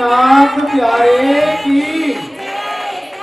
नाथ प्यारे की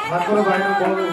ठाकुर भाई નું બહુ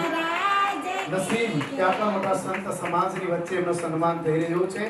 નસીબ કે આટલા મોટા સંત સમાજની વચ્ચે એમનો સન્માન થઈ રહ્યો છે।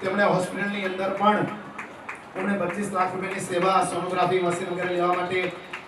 તેમણે હોસ્પિટલની અંદર પણ એમણે 25 લાખ રૂપિયાની સેવા સોનોગ્રાફી મશીન વગેરે લેવા માટે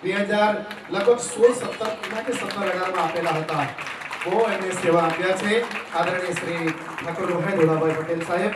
2000 લગભગ 16-17 કે 17-18 માં આપેલા હતા। બહુ એમને સેવા આપ્યા છે આદરણીય શ્રી ઠાકોર રોહિતભાઈ પટેલ સાહેબ।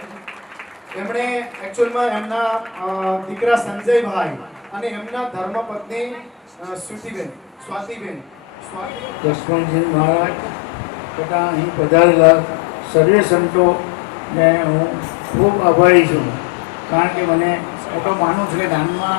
એમણે એક્ચ્યુઅલમાં એમના દીકરા સંજયભાઈ અને એમના ધર્મપત્ની સ્વાતિબેન લક્ષ્મણજી મહારાજ તથા અહીં પધારેલા સર્વે સંતોને હું ખૂબ આભારી છું, કારણ કે મને હું તો માનું છું કે દાનમાં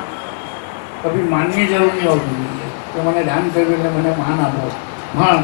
કભી માનની જરૂર નહીં હોતી કે મને દાન કર્યું એટલે મને માન આપો। હા,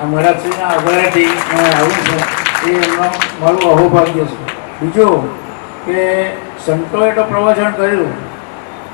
આ મહારાજશ્રીના આભારથી હું આવું છું એ એમનો મારું અહોભાગ્ય છે। બીજું કે સંતોએ તો પ્રવચન કર્યું,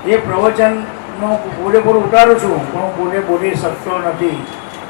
એ પ્રવચનનો પૂરેપૂરું ઉતારું છું પણ હું પોતે બોલી શકતો નથી,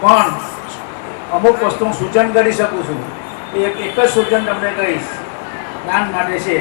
પણ અમુક વસ્તુ હું સૂચન કરી શકું છું। એક જ સૂચન તમને કહીશ, દાન માટે છે।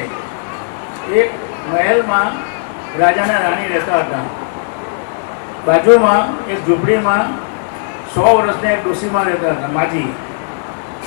એક મહેલમાં રાજાના રાણી રહેતા હતા, બાજુમાં એક ઝૂંપડીમાં 100 વર્ષના એક ડોશીમાં રહેતા હતા માજી।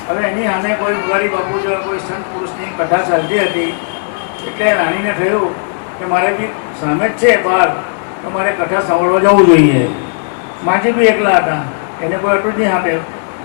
હવે એની સામે કોઈ મુરારી બાપુ જેવા કોઈ સંત પુરુષની કથા ચાલતી હતી, એટલે રાણીને થયું કે મારે બી સામે જ છે બહાર, તો મારે કથા સાંભળવા જવું જોઈએ। માજી બી એકલા હતા, એને કોઈ અટું જ નહીં આપે,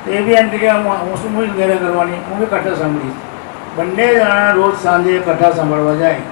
તો એ બી એમ કે હું શું ઘરે કરવાની, હું બી કથા સાંભળીશ। બંને જણા રોજ સાંજે કથા સાંભળવા જાય।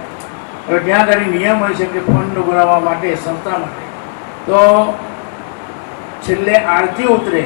હવે ત્યાં કરી નિયમ હોય છે કે ફંડ ઉઘરાવવા માટે, સંસ્થા માટે, તો છેલ્લે આરતી ઉતરે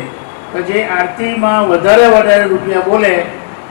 તો જે આરતીમાં વધારે રૂપિયા બોલે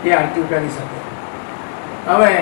એ આરતી ઉતારી શકે। હવે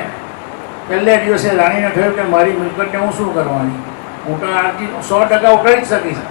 પહેલે દિવસે રાણીને થયું કે મારી મિલકતને હું શું કરવાની, હું તો આરતી 100% ઉતારી જ શકીશ,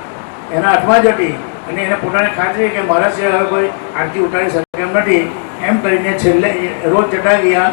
એના હાથમાં જ હતી અને એને પોતાને ખાતરી કે મારા સિવાય હવે કોઈ આરતી ઉતારી શકે એમ નથી, એમ કરીને છેલ્લે રોજ જતા ગયા।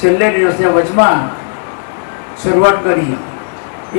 છેલ્લે દિવસે વચમાં શરૂઆત કરી।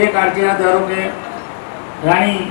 એક આરતીના ધારો કે રાણી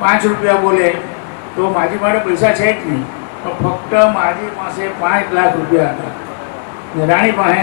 5 રૂપિયા બોલે તો માજી માટે પૈસા છે જ નહીં, તો ફક્ત માજી પાસે 5 લાખ રૂપિયા હતા ને રાણી પાસે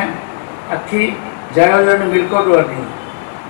આખી જાહેરની મિલકતો હતી।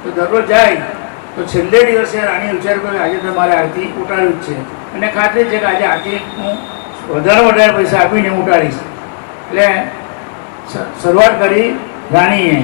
તો દરરોજ જાય તો છેલ્લે દિવસે રાણી વિચાર કર્યો આજે તો મારે આરતી ઉતારવી જ છે, અને ખાતરી છે કે આજે આરતી હું વધારે પૈસા આપીને ઉતારીશ। એટલે શરૂઆત કરી રાણીએ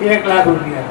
1 લાખ રૂપિયા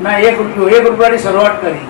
ના 1 રૂપિયાની શરૂઆત કરી।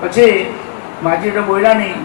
પછી માજી તો બોલ્યા નહીં,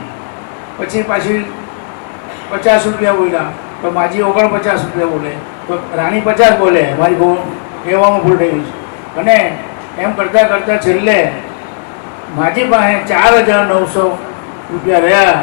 પછી પાછી 50 રૂપિયા બોલ્યા, તો માજી 49 રૂપિયા બોલે, તો રાણી 50 બોલે। મારી બહુ કહેવામાં ભૂલ થઈ ગઈ છે, અને એમ કરતાં છેલ્લે માજી પાસે 4900 રૂપિયા રહ્યા।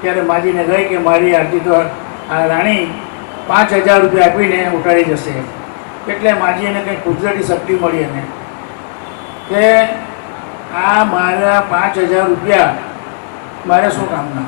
ત્યારે માજીને ગઈ કે મારી આરતી તો આ રાણી 5000 રૂપિયા આપીને ઉતારી જશે। એટલે માજીને કંઈક કુદરતી શક્તિ મળી એને કે આ મારા 5000 રૂપિયા મારે શું કામના।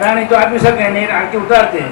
રાણી તો આપી શકે નહીં, આરતી ઉતારતે,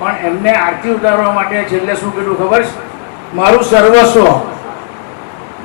પણ એમને આરતી ઉતારવા માટે છેલ્લે શું કીધું ખબર છે, મારું સર્વસ્વ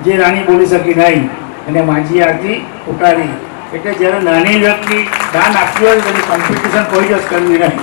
જે રાણી બોલી શકી નહીં, અને માજી આરતી ઉતારી। એટલે જ્યારે નાની વ્યક્તિ દાન આપ્યું હોય તેની કોમ્પિટિશન કોઈ જ કરવી નહીં,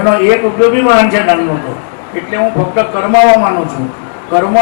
એનો એક ઉપયોગી માન છે દાનનો તો। એટલે હું ફક્ત કર્મમાં માનું છું, કર્મ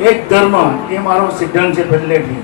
એ જ ધર્મ, એ મારો સિદ્ધાંત છે પહેલેથી।